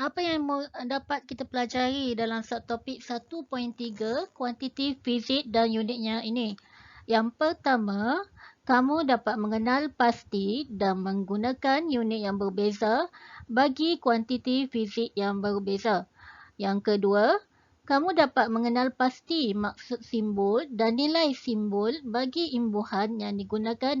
Apa yang dapat kita pelajari dalam subtopik 1.3 kuantiti fizik dan unitnya ini? Yang pertama, kamu dapat mengenal pasti dan menggunakan unit yang berbeza bagi kuantiti fizik yang berbeza. Yang kedua, kamu dapat mengenal pasti maksud simbol dan nilai simbol bagi imbuhan yang digunakan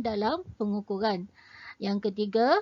dalam pengukuran. Yang ketiga,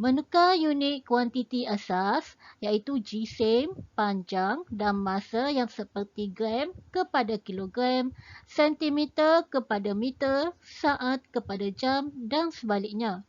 menukar unit kuantiti asas iaitu GSIM, panjang dan masa yang seperti gram kepada kilogram, sentimeter kepada meter, saat kepada jam dan sebaliknya.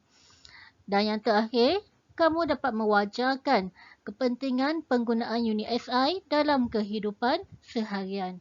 Dan yang terakhir, kamu dapat mewajarkan kepentingan penggunaan unit SI dalam kehidupan seharian.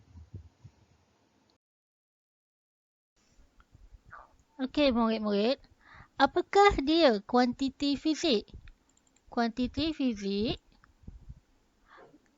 Okey murid-murid, apakah dia kuantiti fizik? Kuantiti fizik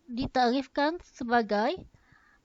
ditarifkan sebagai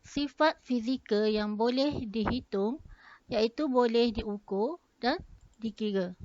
sifat fizikal yang boleh dihitung iaitu boleh diukur dan dikira.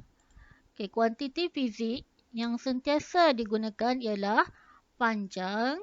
Okay, kuantiti fizik yang sentiasa digunakan ialah panjang,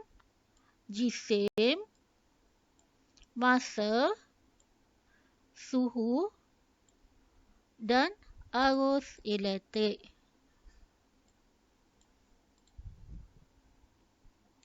jisim, masa, suhu dan arus elektrik.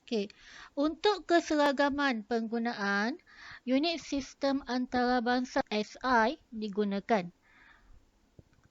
Okay. Untuk keseragaman penggunaan, unit sistem antarabangsa SI digunakan.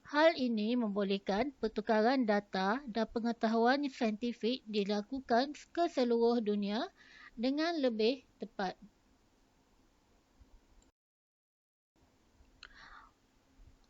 Hal ini membolehkan pertukaran data dan pengetahuan saintifik dilakukan ke seluruh dunia dengan lebih tepat.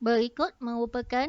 Berikut merupakan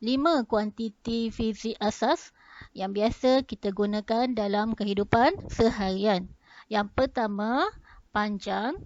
5 kuantiti fizik asas yang biasa kita gunakan dalam kehidupan seharian. Yang pertama, panjang.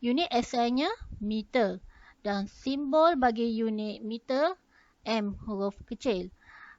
Unit SI-nya meter dan simbol bagi unit meter M huruf kecil.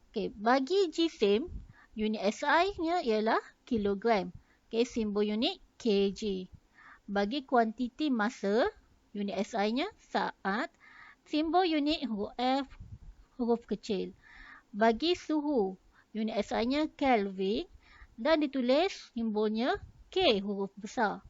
Okey, bagi jisim, unit SI-nya ialah kilogram. Okey, simbol unit kg. Bagi kuantiti masa, unit SI-nya saat, simbol unit huruf F huruf kecil. Bagi suhu, unit SI-nya Kelvin dan ditulis simbolnya K huruf besar.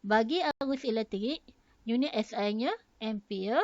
Bagi arus elektrik, unit SI-nya ampere,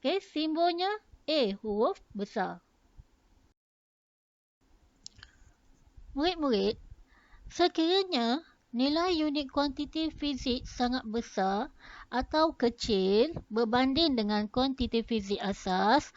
okay, simbolnya A huruf besar. Murid-murid, sekiranya nilai unit kuantiti fizik sangat besar atau kecil berbanding dengan kuantiti fizik asas,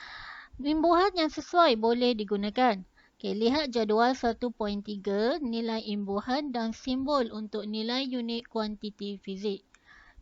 imbuhan yang sesuai boleh digunakan. Okay, lihat jadual 1.3 nilai imbuhan dan simbol untuk nilai unit kuantiti fizik.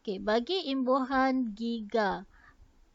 Okay, bagi imbuhan giga,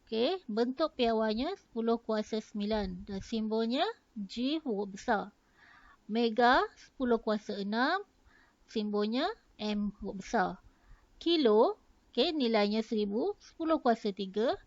okay, bentuk piawainya 10 kuasa 9 dan simbolnya G huruf besar. Mega 10 kuasa 6, simbolnya M huruf besar. Kilo, okay, nilainya 1000, 10 kuasa 3,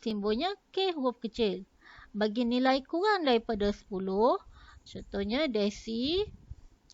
simbolnya K huruf kecil. Bagi nilai kurang daripada 10, contohnya desi,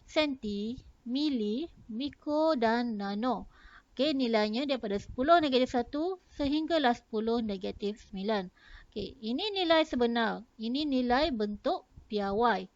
senti, mili, mikro dan nano. Okey, nilainya daripada 10 negatif 1 sehinggalah 10 negatif 9. Okey, ini nilai sebenar. Ini nilai bentuk piawai.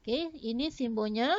Okey, ini simbolnya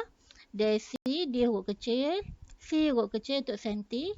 desi, D huruf kecil, C huruf kecil untuk senti,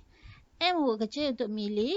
M huruf kecil untuk mili.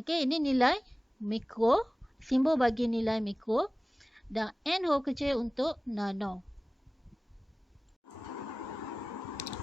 Okey, ini nilai mikro, simbol bagi nilai mikro, dan N huruf kecil untuk nano.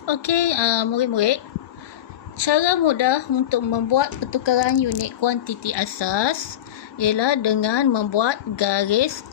Okey, murid-murid, cara mudah untuk membuat pertukaran unit kuantiti asas ialah dengan membuat garis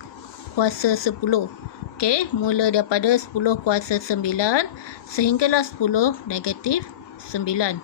kuasa 10. Okey, mula daripada 10 kuasa 9 sehinggalah 10 negatif 9.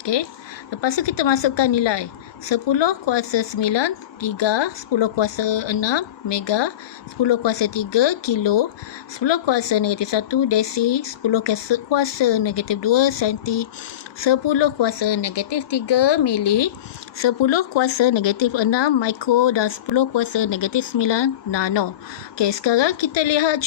Okey, lepas tu kita masukkan nilai. 10 kuasa 9 giga, 10 kuasa 6 mega, 10 kuasa 3 kilo, 10 kuasa negatif 1 desi, 10 kuasa negatif 2 senti, 10 kuasa negatif 3 mili, 10 kuasa negatif 6 mikro dan 10 kuasa negatif 9 nano. Okey, sekarang kita lihat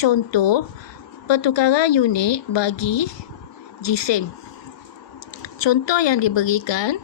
contoh pertukaran unit bagi jisim. Contoh yang diberikan,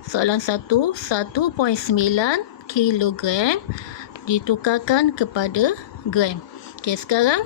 soalan 1, 1.9 kilogram ditukarkan kepada gram. Okey, sekarang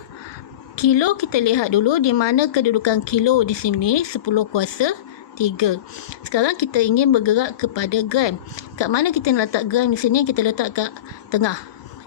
kilo kita lihat dulu di mana kedudukan kilo di sini, 10 kuasa 3. Sekarang kita ingin bergerak kepada gram. Kat mana kita letak gram di sini? Kita letak kat tengah.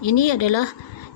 Ini adalah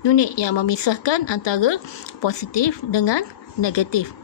unit yang memisahkan antara positif dengan negatif.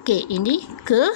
Okey, ini ke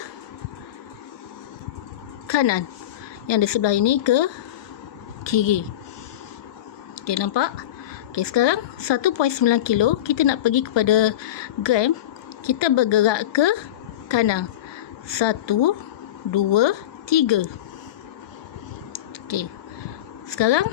kanan. Yang di sebelah ini ke kiri. Okey, nampak? Okey, sekarang 1.9 kilo kita nak pergi kepada gram. Kita bergerak ke kanan. 1, 2, 3. Okey. Sekarang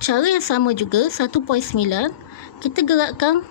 cara yang sama juga, 1.9 kita gerakkan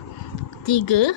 3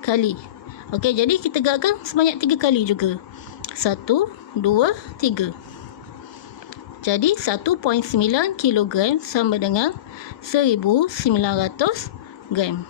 kali. Okey, jadi kita gerakkan sebanyak 3 kali juga. 1, 2, 3. Jadi 1.9 kilogram sama dengan 1900 gram.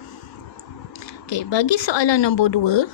Okey, bagi soalan nombor 2,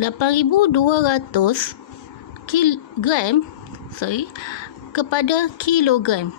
8200 kilogram kepada kilogram.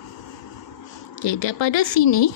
Okey, daripada sini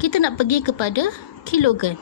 kita nak pergi kepada kilogram.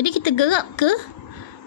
Jadi kita gerak ke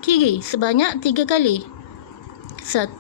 kiri sebanyak 3 kali. 1,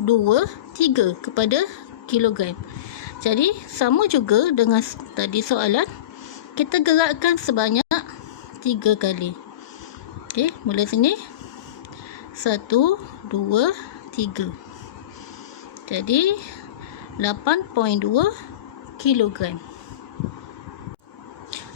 2, 3 kepada kilogram. Jadi sama juga dengan tadi soalan, kita gerakkan sebanyak 3 kali. Okey, mula sini. 1, 2, 3. Jadi 8.2 kilogram.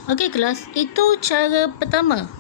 Okey kelas, itu cara pertama.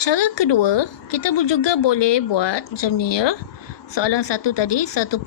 Cara kedua, kita juga boleh buat macam ni ya. Soalan satu tadi, 1.9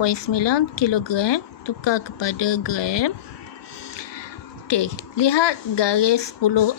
kilogram tukar kepada gram. Okey, lihat garis 10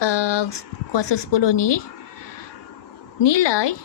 kuasa 10 ni. Nilai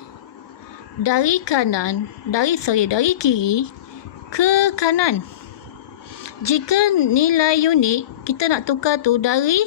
dari kiri ke kanan. Jika nilai unit kita nak tukar tu dari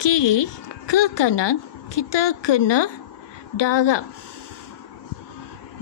kiri ke kanan, kita kena darab.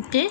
Okey.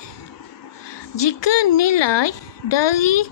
Jika nilai dari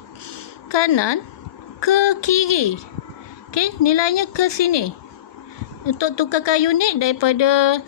kanan ke kiri, okey, nilainya ke sini. Untuk tukarkan unit daripada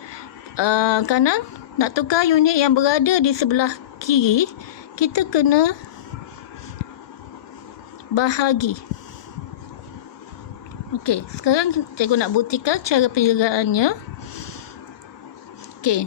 kanan, nak tukar unit yang berada di sebelah kiri, kita kena bahagi. Okey, sekarang cikgu nak buktikan cara penjagaannya. Okey,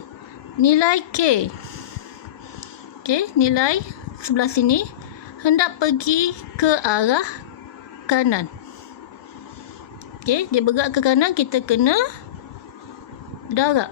nilai K. Okey, nilai sebelah sini hendak pergi ke arah kanan. Okey, dia bergerak ke kanan, kita kena darab.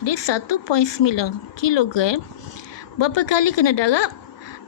Jadi 1.9 kilogram. Berapa kali kena darab?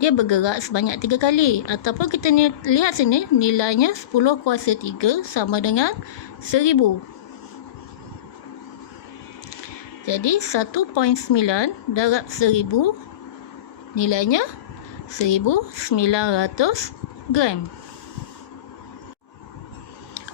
Dia bergerak sebanyak 3 kali. Ataupun kita lihat sini, nilainya 10 kuasa 3 sama dengan 1000. Jadi 1.9 darab 1000, nilainya 1900 gram.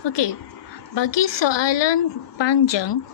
Okey, bagi soalan panjang,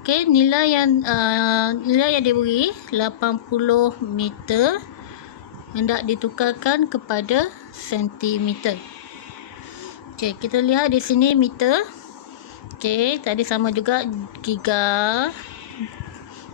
okey, nilai yang diberi 80 meter hendak ditukarkan kepada sentimeter. Okey, kita lihat di sini meter. Okey, tadi sama juga giga,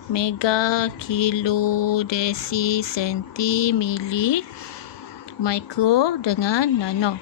mega, kilo, desi, senti, mili, mikro dengan nano.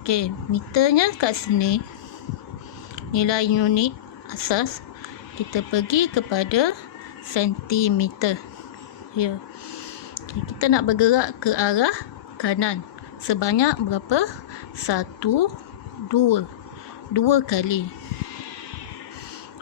Okey, meternya kat sini. Nilai unit asas kita pergi kepada sentimeter. Ya. Okay, kita nak bergerak ke arah kanan. Sebanyak berapa? 1, 2. 2 kali.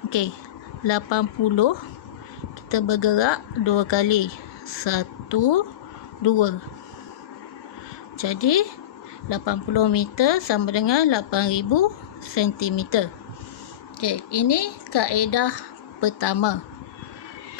Okey, 80. Kita bergerak 2 kali. 1, 2. Jadi 80 meter sama dengan 8000 sentimeter. Okey, ini kaedah pertama.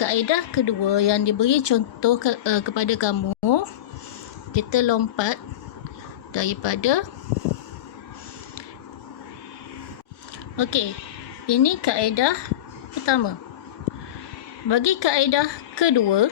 Kaedah kedua yang diberi contoh kepada kamu, kita lompat daripada. Okey, ini kaedah pertama. Bagi kaedah kedua,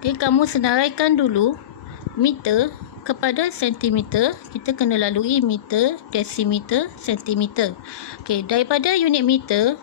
okey, kamu senaraikan dulu meter kepada sentimeter, kita kena lalui meter, desimeter, sentimeter. Okey, daripada unit meter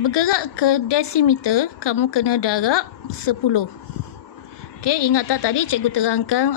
bergerak ke desimeter, kamu kena darab 10. Okey, ingat tak tadi cikgu terangkan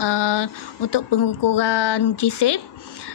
untuk pengukuran jisim,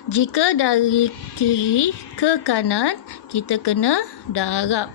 jika dari kiri ke kanan kita kena darab.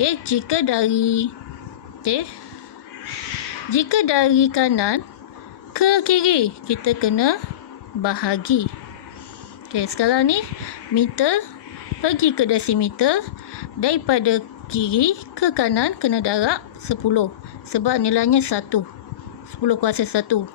Okey, jika dari kanan ke kiri kita kena bahagi. Okey, sekarang ni meter pergi ke desimeter, daripada kiri ke kanan kena darab 10 sebab nilainya 1. 10 kuasa 1.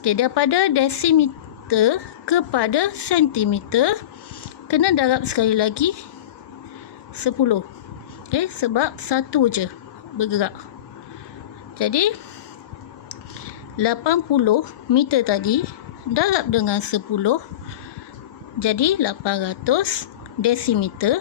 Okey, daripada desimeter kepada sentimeter kena darab sekali lagi 10. Okey, sebab 1 je bergerak. Jadi 80 meter tadi darab dengan 10 jadi 800 desimeter.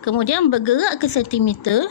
Kemudian bergerak ke sentimeter,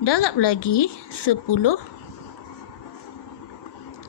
darab lagi 10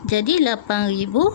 jadi 8000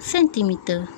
sentimeter.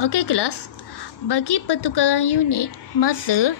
Okey kelas, bagi pertukaran unit masa,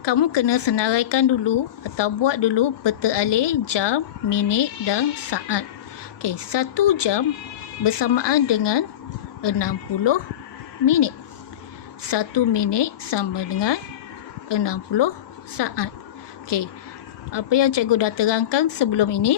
kamu kena senaraikan dulu atau buat dulu peta alih jam, minit dan saat. Okey, 1 jam bersamaan dengan 60 minit. 1 minit sama dengan 60 saat. Okey, apa yang cikgu dah terangkan sebelum ini,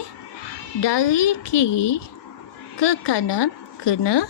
dari kiri ke kanan kena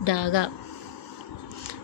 darab.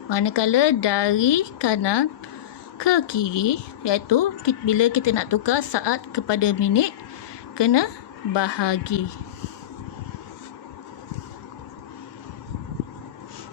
Manakala dari kanan ke kiri, iaitu bila kita nak tukar saat kepada minit, kena bahagi.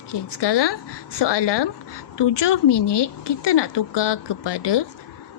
Okey, sekarang soalan 7 minit kita nak tukar kepada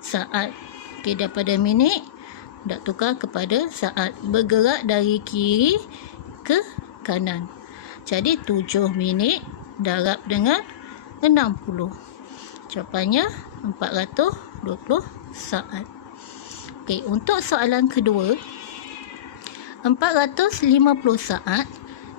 saat. Okey, daripada minit nak tukar kepada saat, bergerak dari kiri ke kanan. Jadi 7 minit darab dengan 60. Jawapannya 420 saat. Okey, untuk soalan kedua, 450 saat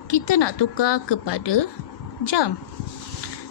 kita nak tukar kepada jam.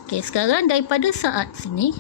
Okey, sekarang daripada saat sini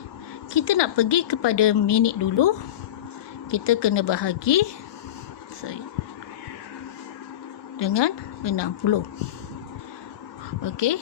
kita nak pergi kepada minit dulu. Kita kena bahagi dengan 60. Okey,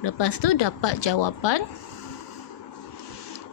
lepas tu dapat jawapan,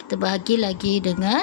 kita bahagi lagi dengan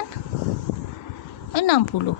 60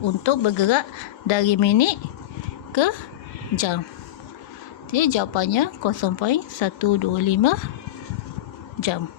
untuk bergerak dari minit ke jam. Jadi jawapannya 0.125 jam.